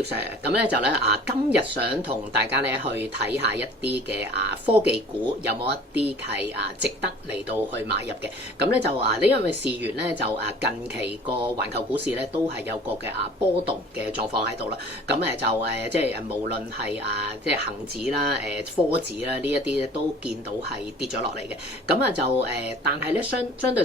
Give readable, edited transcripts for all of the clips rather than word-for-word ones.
葉 Sir， 咁咧就咧今日想同大家咧去睇下一啲嘅科技股有冇一啲係值得嚟到去買入嘅。咁咧就因為事緣咧就近期個環球股市咧都係有個嘅波動嘅狀況喺度啦。咁就即係無論係即係恆指啦、科指啦呢一啲咧都見到係跌咗落嚟嘅。咁就但係咧相對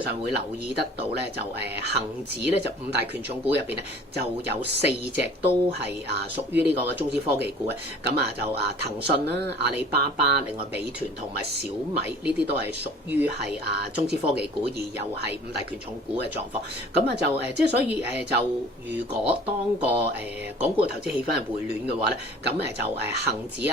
上會留意得到咧就恆指咧就五大權重股入邊咧就有4隻都係屬於呢個中資科技股嘅。咁就騰訊啦、阿里巴巴、另外美團同埋小米呢啲都係屬於係中資科技股，而又係五大權重股嘅狀況。咁就即係所以就如果當個港股嘅投資氣氛係回暖嘅話咧，咁就恆指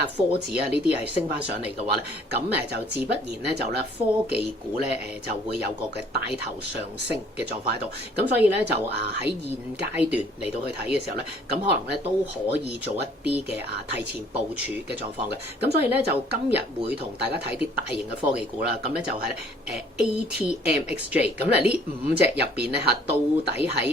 科指呢啲係升翻上嚟嘅話咧，咁就自不然咧就咧科技股咧就會有個嘅帶頭上升嘅狀況喺度。咁所以咧就喺現階段嚟到去睇嘅時候咧，咁可能咧都可以做一啲嘅提前部署嘅狀況嘅。咁所以咧就今日會同大家睇啲大型嘅科技股啦。咁咧就係咧ATMXJ。咁咧呢5隻入邊咧到底喺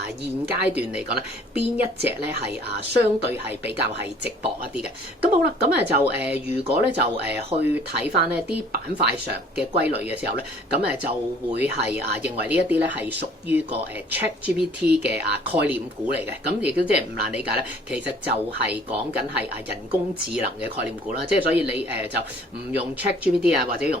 現階段嚟講咧，邊一隻咧係相對係比較係值博一啲嘅？咁好啦，咁就如果咧就去睇翻呢啲板塊上嘅歸類嘅時候咧，咁就會係認為呢一啲咧係屬於個ChatGPT 嘅概念股嚟嘅。咁亦都即係唔難理解咧，其實就係講緊係人工智能嘅概念股啦。即係所以你就唔用 ChatGPT 或者用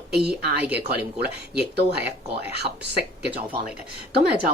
AI 嘅概念股咧，亦都係一個合適嘅狀況嚟嘅。咁就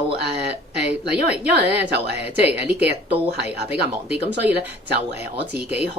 嗱，因為咧就即係呢幾日都係比較忙啲，咁所以咧就我自己去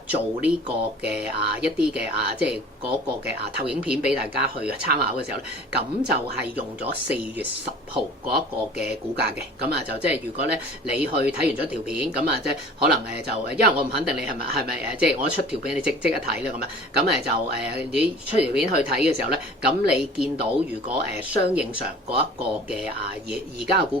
做呢個嘅一啲嘅即係嗰個嘅投影片俾大家去參考嘅時候咧，咁就係用咗4月10號嗰一個嘅股價嘅。咁就即係如果咧你去睇完咗條片，咁即係可能就因為我唔肯定你係咪即係我一出條片你即刻睇咧咁啊，咁就你出條片去睇嘅時候咧，咁你見到如果相應上嗰一個嘅而家嘅股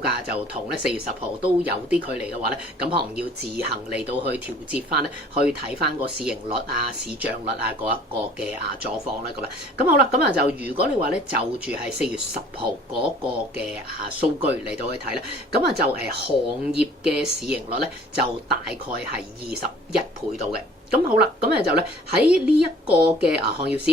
價就同咧4月10號都有啲距離嘅話咧，咁可能要自行嚟到去調節翻咧，去睇翻個市盈率市漲率嗰一個嘅狀況咧咁啊。咁好啦，咁就如果你話咧就住係4月10號嗰個嘅數據嚟到去睇咧，咁就行業嘅市盈率咧就大概係21倍度嘅。咁好啦，咁就咧喺呢一個嘅行業市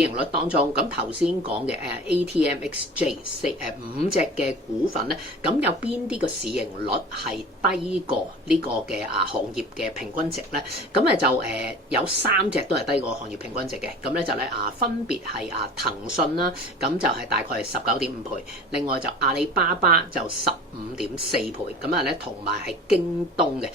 盈率當中，咁頭先講嘅ATMXJ 5隻嘅股份咧，咁有邊啲個市盈率係低過呢個嘅行業嘅平均值咧？咁就有3隻都係低過行業平均值嘅。咁咧就咧分別係騰訊啦，咁就係大概係19.5倍，另外就阿里巴巴就15.4倍，咁咧同埋係京東嘅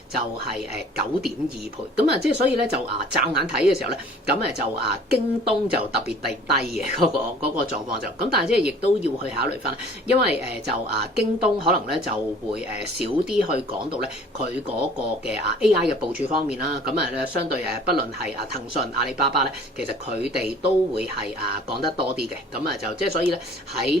就係9.2倍。咁即係所以咧就驟眼睇嘅時候咧，咁就京東就特別低嘅嗰個狀況就咁，但係即係亦都要去考慮翻，因為就京東可能咧就會少啲去講到咧佢嗰個嘅AI 嘅部署方面啦。咁咧相對不論係騰訊、阿里巴巴咧，其實佢哋都會係講得多啲嘅。咁就即係所以咧喺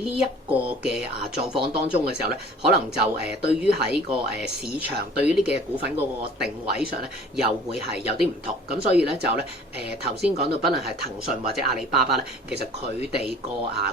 呢一個嘅狀況當中嘅時候咧，可能就對於喺個市場對於呢幾隻股份嗰個定位上咧，又會係有啲唔同。咁所以咧就咧頭先講到，不論係騰訊或者阿里巴巴咧，其實佢哋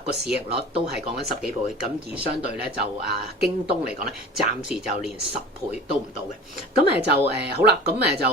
個市盈率都係講緊10幾倍，咁而相對咧就京東嚟講咧，暫時就連10倍都唔到嘅。咁就好啦，咁就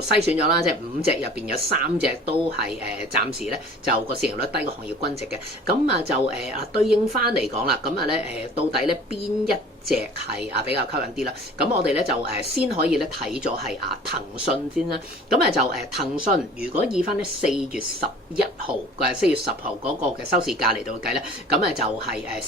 篩選咗啦，即係5隻入邊有3隻都係暫時咧就個市盈率低過行業均值嘅。咁就對應翻嚟講啦，咁咧到底咧邊一隻係比較吸引啲啦？咁我哋咧就先可以咧睇咗係騰訊先啦。咁就騰訊如果以翻咧4月11號4月10號嗰個嘅收市價嚟到計咧，咁就係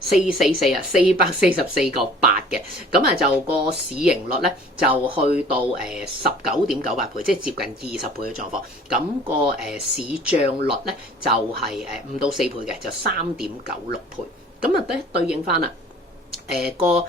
444.8嘅。咁就個市盈率咧就去到19.98倍，即係接近20倍嘅狀況。咁個市漲率咧就係5到4倍嘅，就3.96倍。咁對應翻啦3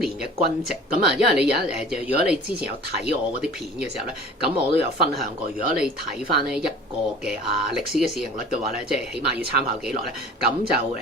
年嘅均值。咁因為你而家如果你之前有睇我嗰啲片嘅時候咧，咁我都有分享過。如果你睇翻呢一個嘅歷史嘅市盈率嘅話咧，即係起碼要參考幾耐咧？咁就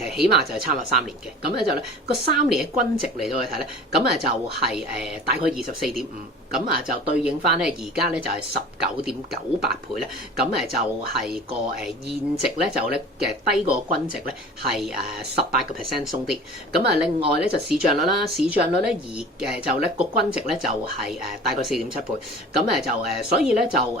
起碼就係參考3年嘅。咁咧就咧個3年嘅均值嚟到去睇咧，咁就係大概24.5。咁就對應翻咧，而家咧就係19.98倍咧。咁就係個現值咧就咧嘅低過均值咧係18% 鬆啲。咁另外咧就市賬率啦，市賬率咧就咧個均值咧就係大概4.7倍，咁就所以咧就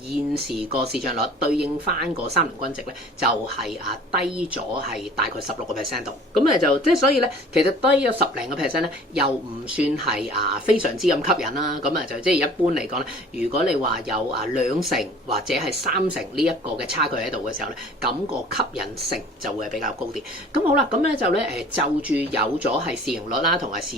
現時個市賬率對應翻個3年均值咧就係低咗係大概16% 度，咁就即係所以咧其實低咗10零個 percent 咧又唔算係非常之咁吸引啦，咁就即係一般嚟講咧，如果你話有2成或者係3成呢一個嘅差距喺度嘅時候咧，咁個吸引性就會係比較高啲。咁好啦，咁咧就咧就住有咗係市盈率啦同埋市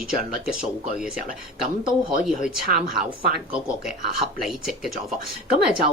賬率嘅數據嘅時候咧，咁都可以去參考翻嗰個嘅合理值嘅狀況。咁就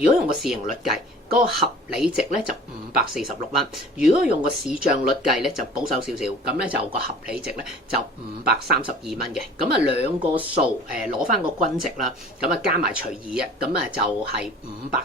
如果用個市盈率計，嗰個合理值咧就546蚊。如果用個市賬率計咧就保守少少，咁咧就個合理值咧就532蚊嘅。咁兩個數攞翻個均值啦，咁加埋除2啊，咁就係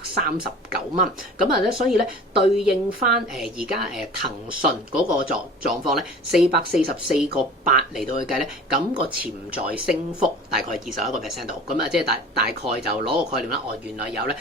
539蚊。咁咧所以咧對應翻而家騰訊嗰個狀況咧444個8嚟到去計咧，咁個潛在升幅大概係21% 度。咁即係大概就攞個概念啦。原來有咧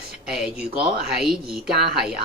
如果喺而家係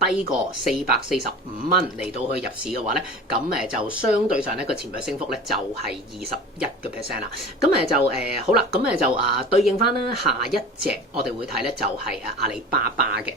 低過445蚊嚟到去入市嘅話咧，咁就相對上咧個潛在升幅咧就係21% 啦。咁就好啦，咁就對應翻啦，下一隻我哋會睇咧就係阿里巴巴嘅。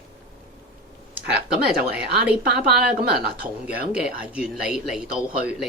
係啦，咁就阿里巴巴咧，咁同樣嘅原理嚟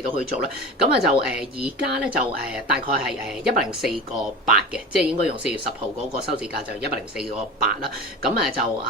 到去做啦，咁就而家咧就大概係104個8嘅，即係應該用4月10號嗰個收市價就104個8啦，咁就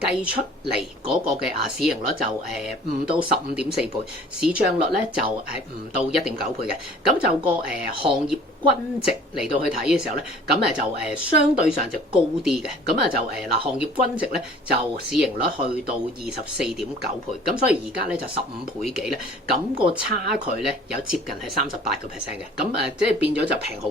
計出嚟嗰個嘅市盈率就唔到15.4倍，市賬率咧就唔到1.9倍嘅，咁就個行業均值嚟到去睇嘅時候咧，咁就相對上就高啲嘅，咁就行業均值咧就市盈率去到24.9倍，咁所以而家咧就15倍幾咧，咁個差距咧有接近係38%嘅，咁即係變咗就平好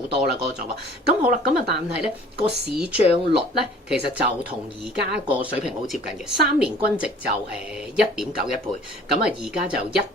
多啦嗰個狀況。咁好啦，咁但係咧個市賬率咧其實就同而家個水平好接近嘅，3年均值就1.91倍，咁而家就1.88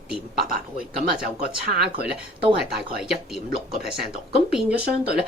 倍，咁就個差距咧都係大概係1.6% 度。咁變咗相對咧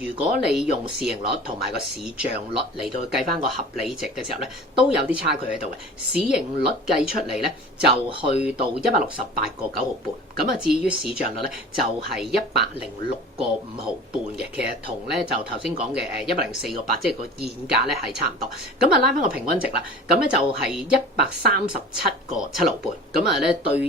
如果你用市盈率同埋個市賬率嚟到計翻個合理值嘅時候咧，都有啲差距喺度嘅。市盈率計出嚟咧就去到168個9毫半，咁至於市賬率咧就係106個5毫半嘅，其實同咧就頭先講嘅104個8，即係個現價咧係差唔多。咁拉翻個平均值啦，咁咧就係137個7毫半，咁咧對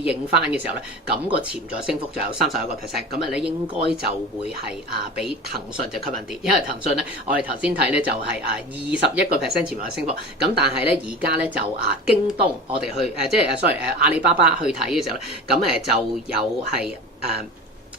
應翻嘅時候咧，咁個潛在升幅就有31%，咁咧應該就會係比騰訊就吸引啲，因為騰訊咧我哋頭先睇咧就係21% 潛在升幅，咁但係咧而家咧就京東我哋去即係sorry阿里巴巴去睇嘅時候咧，咁就有係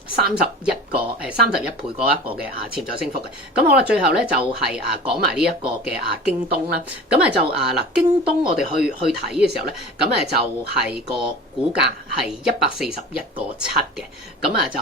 31倍嗰一個嘅潛在升幅嘅。咁好啦，最後咧就係講埋呢一個嘅京東啦。咁就京東我哋去睇嘅時候咧，咁就係個股價係141個7嘅。咁就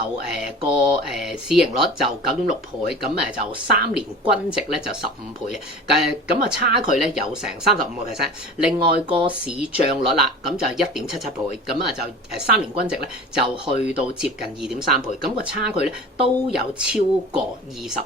個市盈率就9.6倍，咁就3年均值咧就15倍嘅。咁差距咧有成35%。另外個市賬率啦，咁就1.77倍，咁就3年均值咧就去到接近2.3倍。咁個差距咧都有超過22%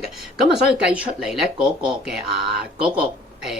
嘅，咁所以計出嚟咧嗰個嘅嗰個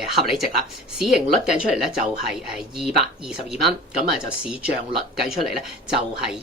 合理值啦，市盈率計出嚟咧就係222蚊，咁就市賬率計出嚟咧就係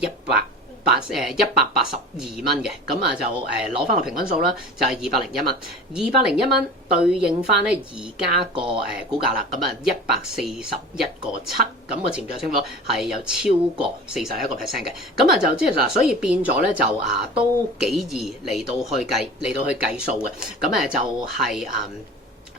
182蚊嘅，咁就攞翻個平均數啦，就係201蚊。201蚊對應翻咧而家個股價啦，咁141個7，咁個潛在升幅係有超過41%嘅，咁就即係嗱，所以變咗咧就都幾易嚟到去計數嘅，咁就係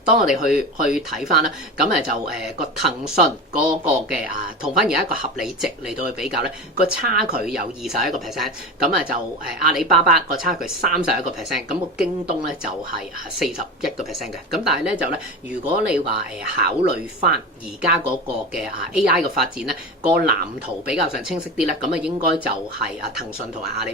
當我哋去睇翻啦，咁就個騰訊嗰個嘅同翻而家一個合理值嚟到去比較咧，個差距有21%，咁就阿里巴巴個差距31%，咁個京東咧就係41%嘅。咁但係咧就咧，如果你話考慮翻而家嗰個嘅AI 嘅發展咧，個藍圖比較上清晰啲咧，咁應該就係騰訊同埋阿里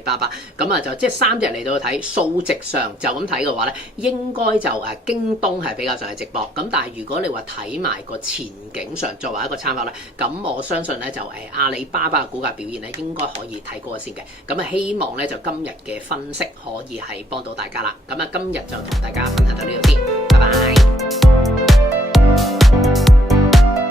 巴巴，咁就即係3隻嚟到去睇數值上就咁睇嘅話咧，應該就京東係比較係直播，咁但係如果你話睇埋個前景上作為一個參考咧，咁我相信咧就阿里巴巴嘅股價表現咧應該可以睇高一線嘅，咁希望咧就今日嘅分析可以係幫到大家啦，咁今日就同大家分享到呢度先，拜拜。